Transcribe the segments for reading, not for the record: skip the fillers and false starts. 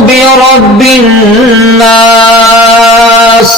برب الناس،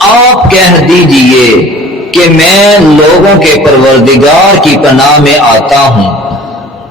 آپ کہہ دیجئے کہ میں لوگوں کے پروردگار کی پناہ میں آتا ہوں۔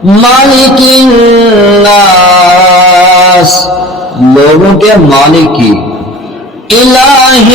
مالک الناس، لوگوں کے مالک کی۔ الہ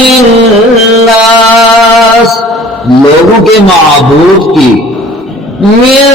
الناس، لوگوں کے معبود کی۔ من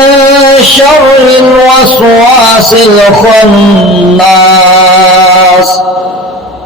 شر الوسواس الخناس،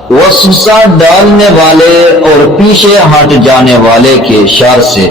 وسوسہ ڈالنے والے اور پیچھے ہٹ جانے والے کے شر سے۔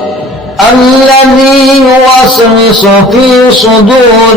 الذی یوسوس فی صدور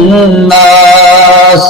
الناس،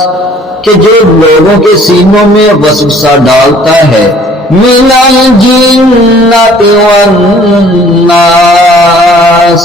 کہ جو لوگوں کے سینوں میں وسوسہ ڈالتا ہے۔ من الجنۃ والناس،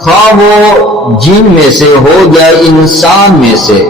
خواہ وہ جن میں سے ہو یا انسان میں سے۔